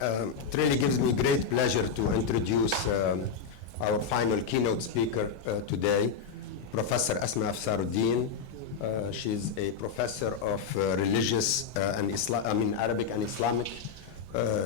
It really gives me great pleasure to introduce our final keynote speaker today, Professor Asma Afsaruddin. She's a professor of religious and Arabic and Islamic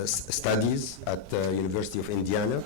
studies at the University of Indiana.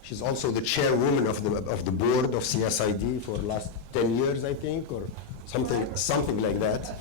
She's also the chairwoman of the board of CSID for the last 10 years, I think, or something like that.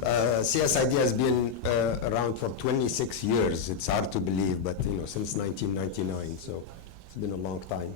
CSID has been around for 26 years. It's hard to believe, but since 1999, so it's been a long time.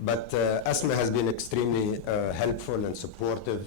But Asma has been extremely helpful and supportive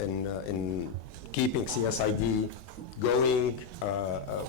in keeping CSID going,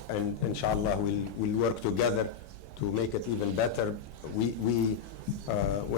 and inshallah we'll work together to make it even better. We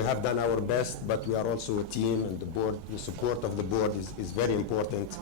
have done our best, but we are also a team, and the board, the support of the board is very important.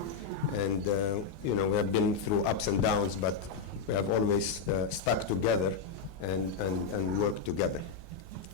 And we have been through ups and downs, but we have always stuck together and worked together.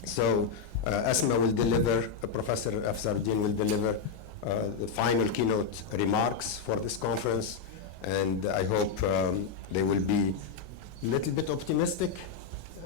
So Asma will deliver, Professor Afsaruddin will deliver the final keynote remarks for this conference, and I hope they will be a little bit optimistic.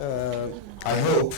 I hope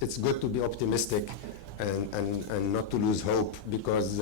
it's good to be optimistic and not to lose hope, because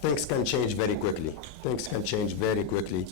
things can change very quickly. Things can change very quickly.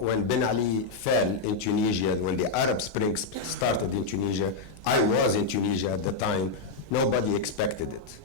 When Ben Ali fell in Tunisia, when the Arab Spring started in Tunisia, I was in Tunisia at the time. Nobody expected it.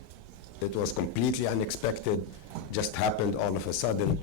It was completely unexpected, just happened all of a sudden.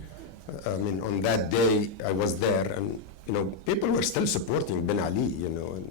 On that day, I was there, and people were still supporting Ben Ali,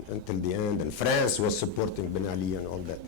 until the end, and France was supporting Ben Ali and all that.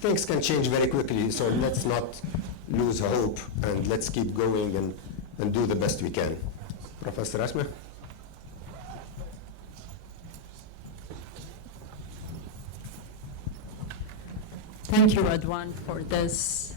Things can change very quickly, so let's not lose hope, and let's keep going and do the best we can. Professor Asma? Thank you, Radwan, for this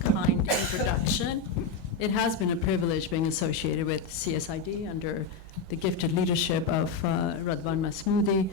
kind introduction. It has been a privilege being associated with CSID under the gifted leadership of Radwan Masmoudi.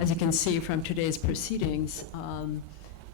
As you can see from today's proceedings,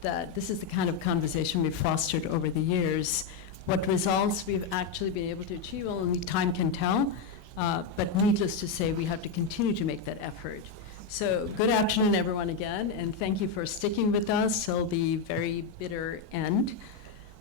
that this is the kind of conversation we've fostered over the years. What results we've actually been able to achieve, only time can tell, but needless to say, we have to continue to make that effort. So good afternoon, everyone, again, and thank you for sticking with us till the very bitter end.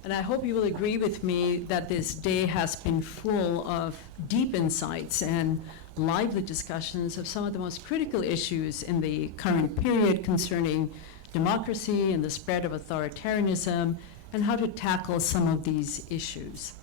And I hope you will agree with me that this day has been full of deep insights and lively discussions of some of the most critical issues in the current period concerning democracy and the spread of authoritarianism and how to tackle some of these issues.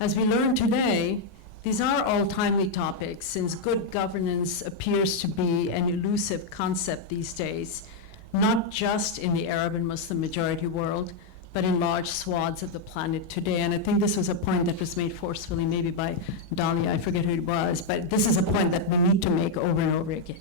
As we learned today, these are all timely topics, since good governance appears to be an elusive concept these days, not just in the Arab and Muslim majority world, but in large swaths of the planet today. And I think this was a point that was made forcefully maybe by Dahlia, I forget who it was, but this is a point that we need to make over and over again.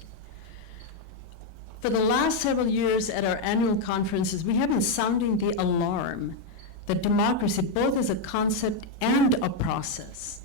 For the last several years at our annual conferences, we have been sounding the alarm that democracy, both as a concept and a process,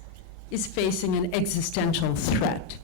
is facing an existential threat,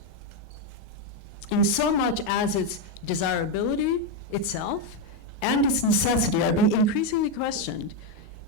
in so much as its desirability itself and its necessity are being increasingly questioned,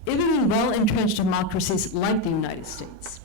even in well-entrenched democracies like the United States.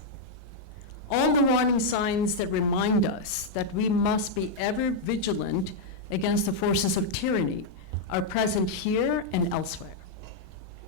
All the warning signs that remind us that we must be ever vigilant against the forces of tyranny are present here and elsewhere.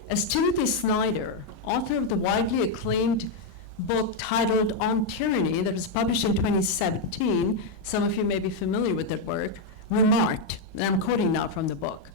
As Timothy Snyder, author of the widely acclaimed book titled On Tyranny that was published in 2017, some of you may be familiar with that work, remarked, and I'm quoting now from the book,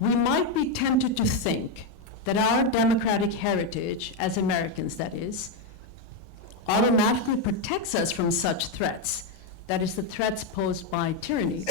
"We might be tempted to think that our democratic heritage, as Americans that is, automatically protects us from such threats, that is, the threats posed by tyranny.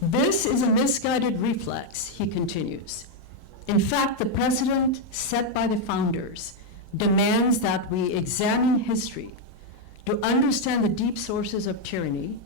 This is a misguided reflex," he continues. "In fact, the precedent set by the founders demands that we examine history to understand the deep sources of tyranny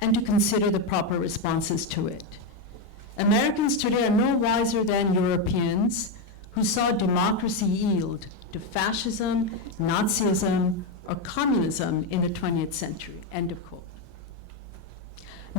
and to consider the proper responses to it. Americans today are no wiser than Europeans who saw democracy yield to fascism, Nazism, or communism in the 20th century," end of quote.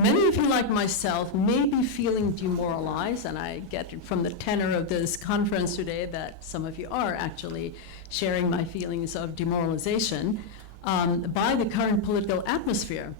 Many of you, like myself, may be feeling demoralized, and I get it from the tenor of this conference today that some of you are actually sharing my feelings of demoralization. by the current political atmosphere.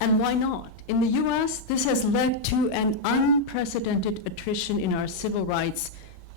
And why not? In the US, this has led to an unprecedented attrition in our civil rights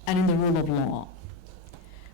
and in the rule of law.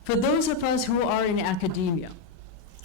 For those of us who are in academia,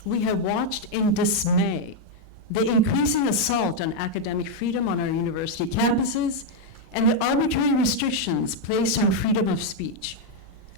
we have watched in dismay the increasing assault on academic freedom on our university campuses and the arbitrary restrictions placed on freedom of speech,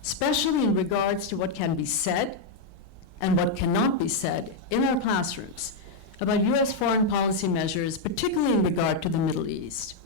especially in regards to what can be said and what cannot be said in our classrooms about US foreign policy measures, particularly in regard to the Middle East.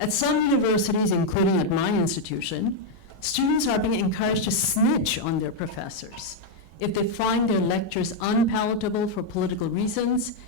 At some universities, including at my institution, students are being encouraged to snitch on their professors if they find their lectures unpalatable for political reasons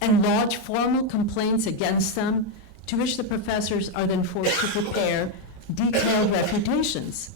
and lodge formal complaints against them, to which the professors are then forced to prepare detailed refutations,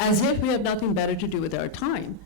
as if we have nothing better to do with our time.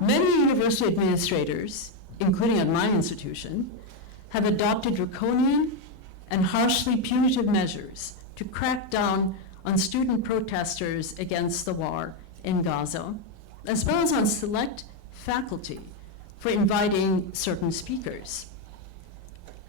Many university administrators, including at my institution, have adopted draconian and harshly punitive measures to crack down on student protesters against the war in Gaza, as well as on select faculty for inviting certain speakers.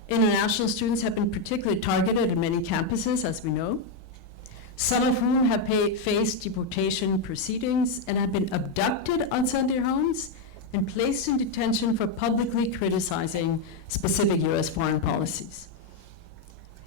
International students have been particularly targeted at many campuses, as we know, some of whom have faced deportation proceedings and have been abducted outside their homes and placed in detention for publicly criticizing specific US foreign policies.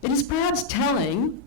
It is perhaps telling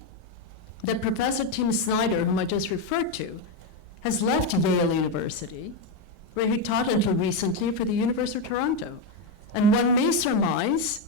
that Professor Tim Snyder, whom I just referred to, has left Yale University, where he taught until recently for the University of Toronto. And one may surmise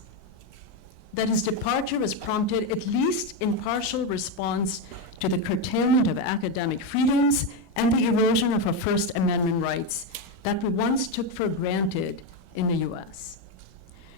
that his departure was prompted at least in partial response to the curtailment of academic freedoms and the erosion of our First Amendment rights that we once took for granted in the US.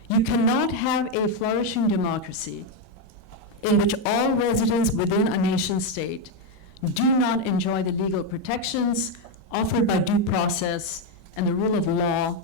You cannot have a flourishing democracy in which all residents within a nation state do not enjoy the legal protections offered by due process and the rule of law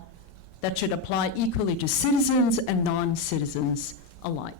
that should apply equally to citizens and non-citizens alike.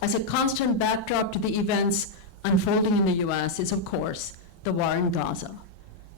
As a constant backdrop to the events unfolding in the US is, of course, the war in Gaza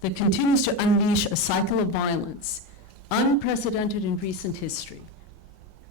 that continues to unleash a cycle of violence unprecedented in recent history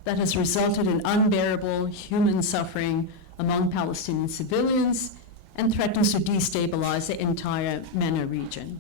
that has resulted in unbearable human suffering among Palestinian civilians and threatens to destabilize the entire MENA region.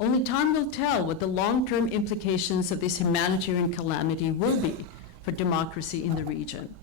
Only time will tell what the long-term implications of this humanitarian calamity will be for democracy in the region.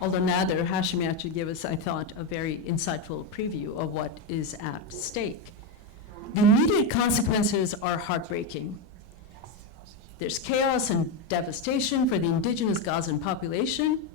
Although Nader Hashemi actually gave us, I thought, a very insightful preview of what is at stake. The immediate consequences are heartbreaking. There's chaos and devastation for the indigenous Gazan population,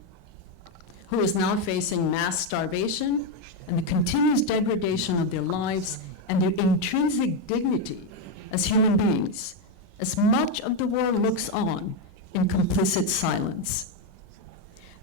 who is now facing mass starvation and the continuous degradation of their lives and their intrinsic dignity as human beings, as much of the world looks on in complicit silence.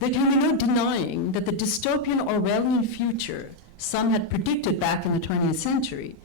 There can be no denying that the dystopian Orwellian future some had predicted back in the 20th century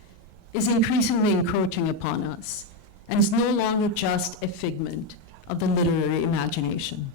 is increasingly encroaching upon us and is no longer just a figment of the literary imagination.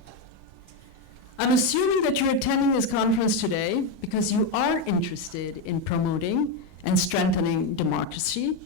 I'm assuming that you're attending this conference today because you are interested in promoting and strengthening democracy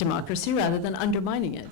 rather than undermining it.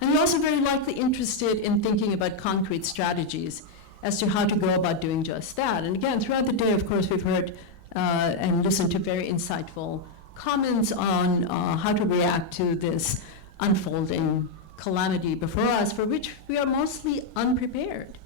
And you're also very likely interested in thinking about concrete strategies as to how to go about doing just that. And again, throughout the day, of course, we've heard and listened to very insightful comments on how to react to this unfolding calamity before us, for which we are mostly unprepared.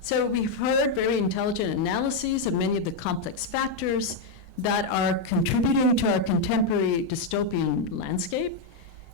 So we've heard very intelligent analyses of many of the complex factors that are contributing to our contemporary dystopian landscape,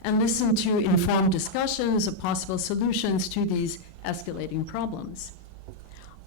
and listened to informed discussions of possible solutions to these escalating problems.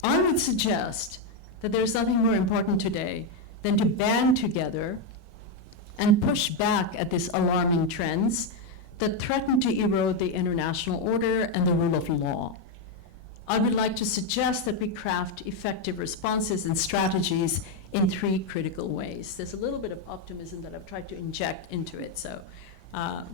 I would suggest that there's nothing more important today than to band together and push back at these alarming trends that threaten to erode the international order and the rule of law. I would like to suggest that we craft effective responses and strategies in 3 critical ways. There's a little bit of optimism that I've tried to inject into it, so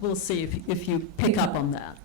we'll see if you pick up on that.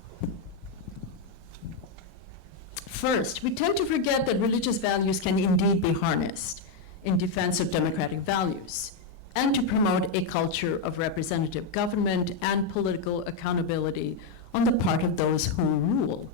First, we tend to forget that religious values can indeed be harnessed in defense of democratic values. and to promote a culture of representative government and political accountability on the part of those who rule.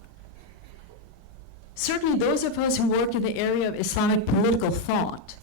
Certainly those of us who work in the area of Islamic political thought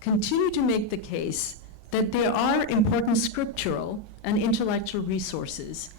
continue to make the case that there are important scriptural and intellectual resources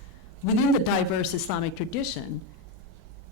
within the diverse Islamic tradition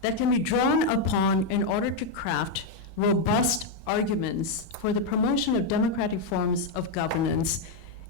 that can be drawn upon in order to craft robust arguments for the promotion of democratic forms of governance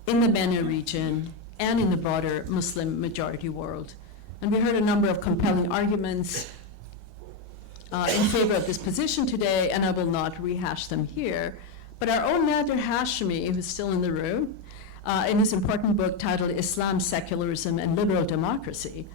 in the MENA region and in the broader Muslim majority world. And we heard a number of compelling arguments in favor of this position today, and I will not rehash them here. But our own Nader Hashemi, who's still in the room, in his important book titled Islam, Secularism, and Liberal Democracy,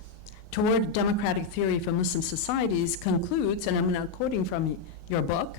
Toward Democratic Theory for Muslim Societies, concludes, and I'm now quoting from your book,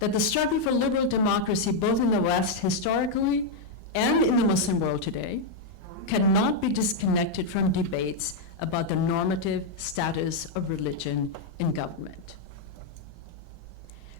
that the struggle for liberal democracy, both in the West historically and in the Muslim world today, cannot be disconnected from debates about the normative status of religion in government.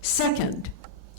Second,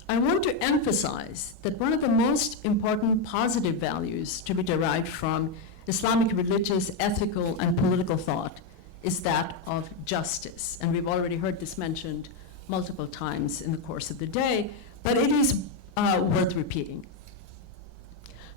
I want to emphasize that one of the most important positive values to be derived from Islamic religious, ethical, and political thought is that of justice. And we've already heard this mentioned multiple times in the course of the day, but it is worth repeating.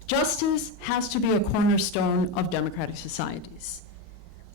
Justice has to be a cornerstone of democratic societies.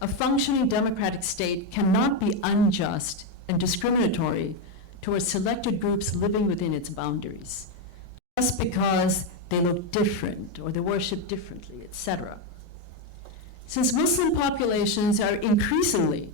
A functioning democratic state cannot be unjust and discriminatory towards selected groups living within its boundaries, just because they look different or they worship differently, etc. Since Muslim populations are increasingly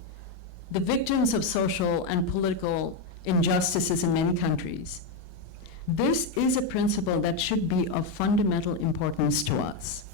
the victims of social and political injustices in many countries, this is a principle that should be of fundamental importance to us.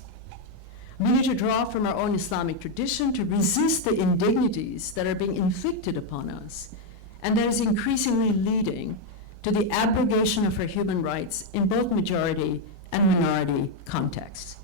We need to draw from our own Islamic tradition to resist the indignities that are being inflicted upon us, and that is increasingly leading to the abrogation of our human rights in both majority and minority contexts.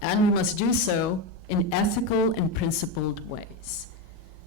And we must do so in ethical and principled ways.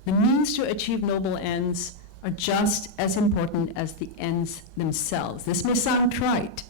The means to achieve noble ends are just as important as the ends themselves. This may sound trite,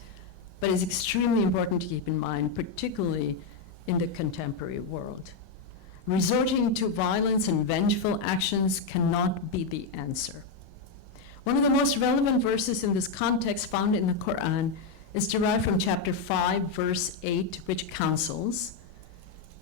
but it's extremely important to keep in mind, particularly in the contemporary world. Resorting to violence and vengeful actions cannot be the answer. One of the most relevant verses in this context found in the Quran is derived from chapter 5, verse 8, which counsels,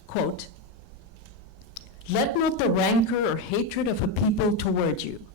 quote, "Let not the rancor or hatred of a people toward you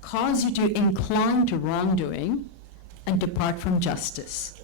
cause you to incline to wrongdoing and depart from justice.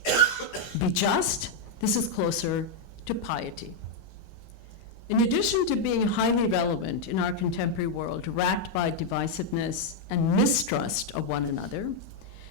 Be just, this is closer to piety." In addition to being highly relevant in our contemporary world, racked by divisiveness and mistrust of one another,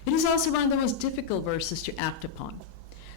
it is also one of the most difficult verses to act upon,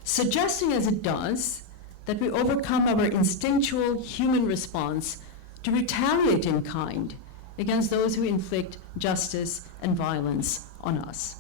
suggesting as it does that we overcome our instinctual human response to retaliate in kind against those who inflict justice and violence on us.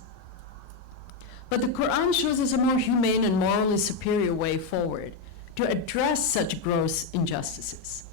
But the Quran shows us a more humane and morally superior way forward to address such gross injustices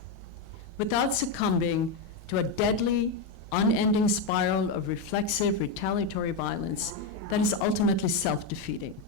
without succumbing to a deadly, unending spiral of reflexive, retaliatory violence that is ultimately self-defeating.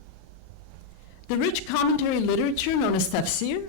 The rich commentary literature known as tafsir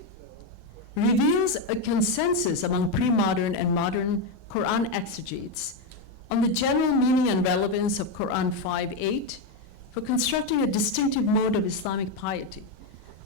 reveals a consensus among pre-modern and modern Quran exegetes on the general meaning and relevance of Quran 5:8 for constructing a distinctive mode of Islamic piety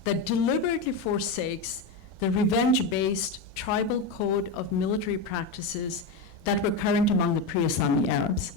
that deliberately forsakes the revenge-based tribal code of military practices that were current among the pre-Islamic Arabs.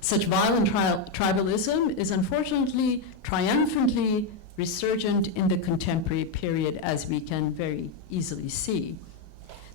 Such violent tribalism is unfortunately triumphantly resurgent in the contemporary period, as we can very easily see.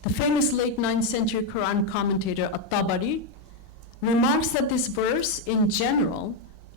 The famous late 9th century Quran commentator At-Tabari remarks that this verse in general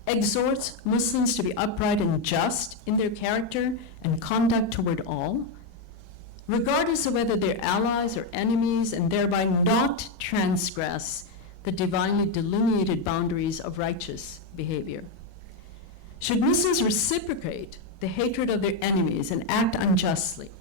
exhorts Muslims to be upright and just in their character and conduct toward all, regardless of whether they're allies or enemies, and thereby not transgress the divinely delineated boundaries of righteous behavior. Should Muslims reciprocate the hatred of their enemies and act unjustly,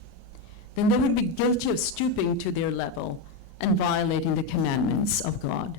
then they would be guilty of stooping to their level and violating the commandments of God.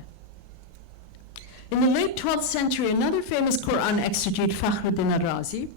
In the late 12th century, another famous Quran exegete, Fakhruddin al-Razi,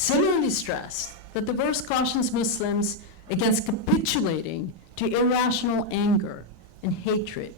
similarly stressed that the verse cautions Muslims against capitulating to irrational anger and hatred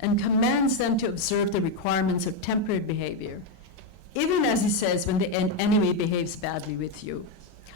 and commands them to observe the requirements of temperate behavior, even as he says when the enemy behaves badly with you.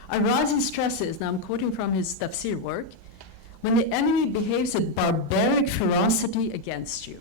Ar-Razi stresses, now I'm quoting from his tafsir work, when the enemy behaves with barbaric ferocity against you,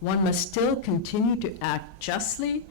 one must still continue to act justly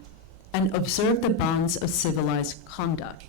and observe the bounds of civilized conduct.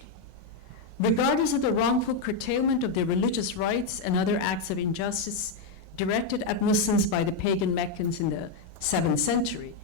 Regardless of the wrongful curtailment of their religious rights and other acts of injustice directed at Muslims by the pagan Meccans in the 7th century,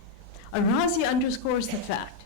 Ar-Razi underscores the fact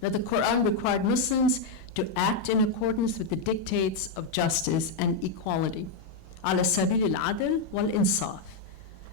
that the Quran required Muslims to act in accordance with the dictates of justice and equality, ala sabil al-adl wal-insaf,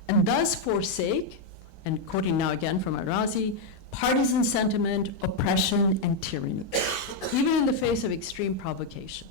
and thus forsake, and quoting now again from Ar-Razi, partisan sentiment, oppression, and tyranny, even in the face of extreme provocation.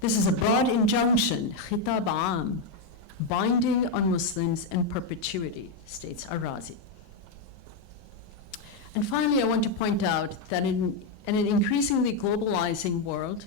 This is a broad injunction, khitab aam, binding on Muslims in perpetuity, states Ar-Razi. And finally, I want to point out that in an increasingly globalizing world,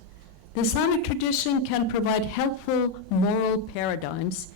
the Islamic tradition can provide helpful moral paradigms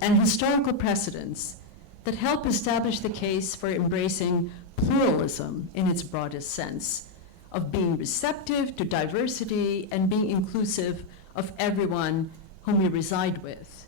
and historical precedents that help establish the case for embracing pluralism in its broadest sense, of being receptive to diversity and being inclusive of everyone whom we reside with.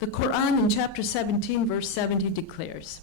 The Quran in chapter 17, verse 70 declares,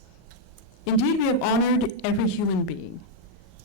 "Indeed, we have honored every human being,"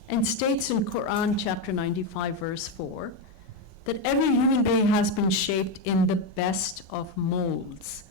and states in Quran chapter 95, verse 4, that every human being has been shaped in the best of molds,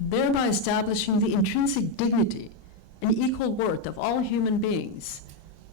thereby establishing the intrinsic dignity and equal worth of all human beings,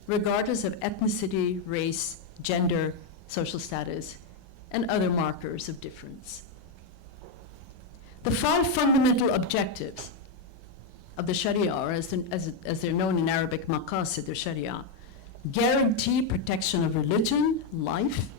regardless of ethnicity, race, gender, social status, and other markers of difference. The 5 fundamental objectives of the Sharia, or as they're known in Arabic, maqasid al-Sharia, guarantee protection of religion, life,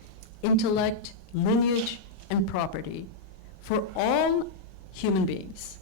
intellect, lineage, and property for all human beings,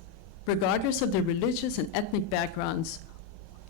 regardless of their religious and ethnic backgrounds,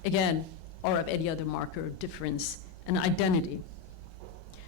again, or of any other marker of difference and identity.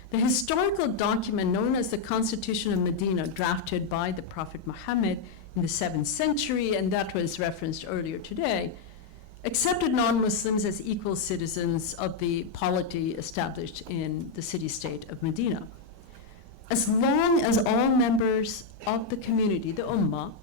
The historical document known as the Constitution of Medina, drafted by the Prophet Muhammad in the 7th century, and that was referenced earlier today, accepted non-Muslims as equal citizens of the polity established in the city-state of Medina. As long as all members of the community, the Ummah,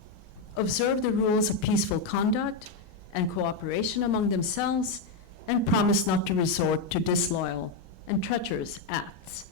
observe the rules of peaceful conduct and cooperation among themselves and promise not to resort to disloyal and treacherous acts.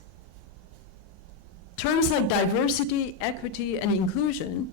Terms like diversity, equity, and inclusion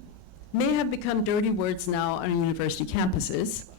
may have become dirty words now on university campuses.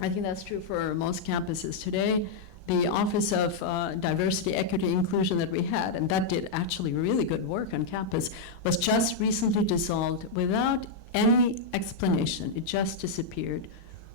I think that's true for most campuses today. The Office of Diversity, Equity, Inclusion that we had, and that did actually really good work on campus, was just recently dissolved without any explanation. It just disappeared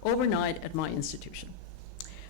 overnight at my institution.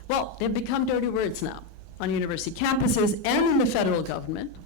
Well, they've become dirty words now on university campuses and in the federal government.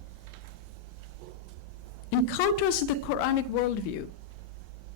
In contrast to the Quranic worldview,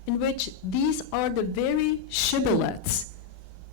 in which these are the very shibboleths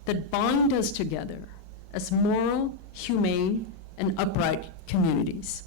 that bind us together as moral, humane, and upright communities.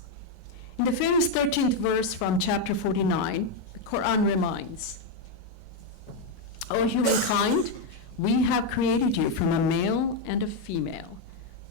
In the famous 13th verse from chapter 49, the Quran reminds, "O humankind, we have created you from a male and a female,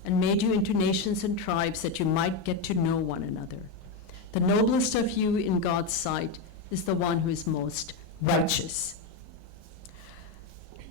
and made you into nations and tribes that you might get to know one another. The noblest of you in God's sight is the one who is most righteous."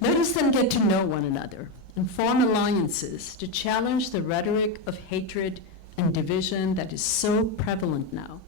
Let us then get to know one another and form alliances to challenge the rhetoric of hatred and division that is so prevalent now.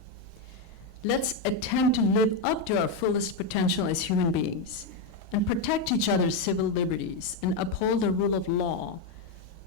Let's attempt to live up to our fullest potential as human beings and protect each other's civil liberties and uphold the rule of law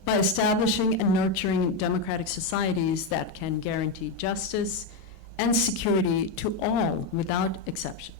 by establishing and nurturing democratic societies that can guarantee justice and security to all without exception.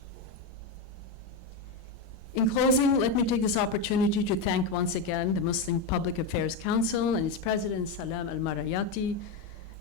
In closing, let me take this opportunity to thank once again the Muslim Public Affairs Council and its president, Salam al-Marayati,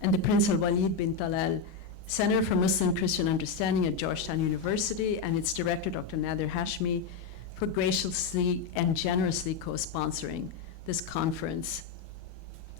and the Prince al-Walid bin Talal Center for Muslim Christian Understanding at Georgetown University and its director, Dr. Nader Hashmi, for graciously and generously co-sponsoring this conference.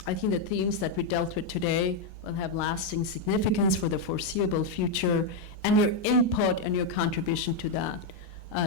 I think the themes that we dealt with today will have lasting significance for the foreseeable future, and your input and your contribution to that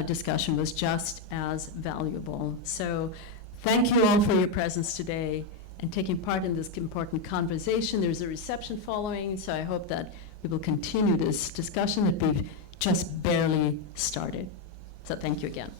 discussion was just as valuable. So thank you all for your presence today and taking part in this important conversation. There's a reception following, so I hope that we will continue this discussion that we've just barely started. So thank you again.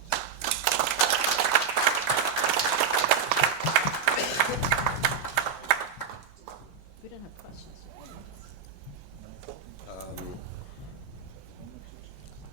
We don't have questions.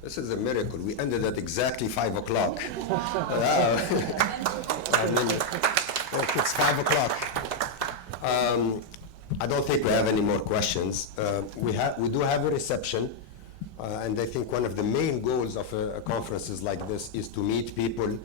This is a miracle. We ended at exactly 5 o'clock. I mean, look, it's 5 o'clock. I don't think we have any more questions. We do have a reception, and I think one of the main goals of conferences like this is to meet people,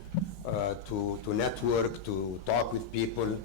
to network, to talk with people.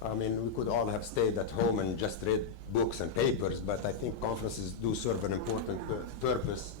I mean, we could all have stayed at home and just read books and papers, but I think conferences do serve an important purpose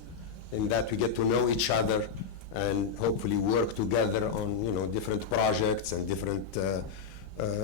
in that we get to know each other and hopefully work together on, you know, different projects and different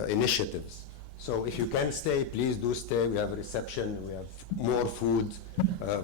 initiatives. So if you can stay, please do stay. We have a reception. We have more food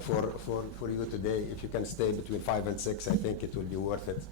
for you today. If you can stay between 5 and 6, I think it will be worth it.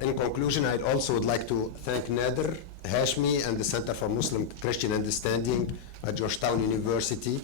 In conclusion, I also would like to thank Nader Hashmi and the Center for Muslim Christian Understanding at Georgetown University,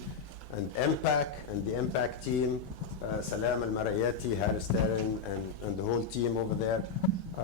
and MPAC and the MPAC team, Salam Al-Marayati, Harris Taran, and the whole team over there.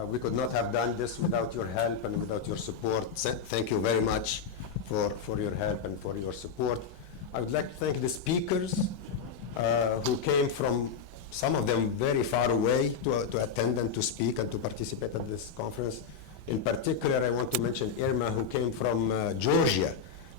We could not have done this without your help and without your support. Thank you very much for your help and for your support. I would like to thank the speakers who came from, some of them very far away, to attend and to speak and to participate at this conference. In particular, I want to mention Irma, who came from Georgia,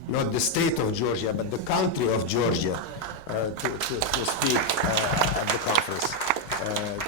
not the state of Georgia, but the country of Georgia, to speak at the conference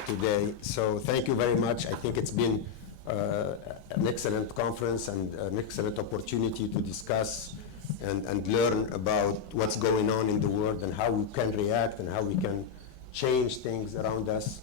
today. So thank you very much. I think it's been an excellent conference and an excellent opportunity to discuss and learn about what's going on in the world and how we can react and how we can change things around us.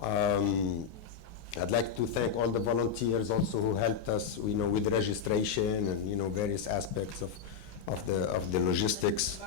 I'd like to thank all the volunteers also who helped us, you know, with registration and, you know, various aspects of the logistics.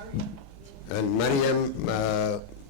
And Mariam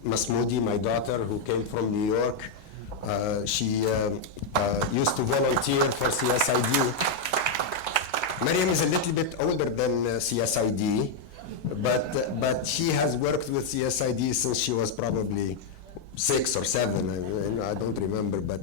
Masmoudi, my daughter, who came from New York, she used to volunteer for CSID. Mariam is a little bit older than CSID, but she has worked with CSID since she was probably 6 or 7. I don't remember, but,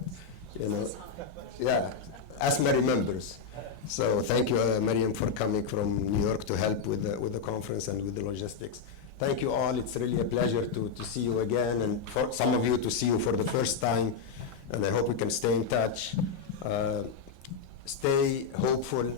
you know, yeah, Asma remembers. So thank you, Mariam, for coming from New York to help with the conference and with the logistics. Thank you all. It's really a pleasure to see you again, and for some of you to see you for the first time, and I hope we can stay in touch. Stay hopeful,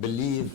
believe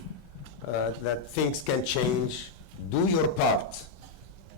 that things can change. Do your part.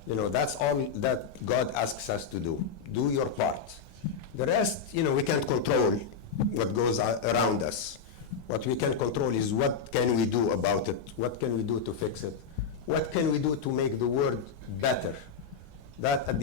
You know, that's all that God asks us to do. Do your part. The rest, you know, we can't control what goes around us. What we can control is what can we do about it? What can we do to fix it? What can we do to make the world better? That at the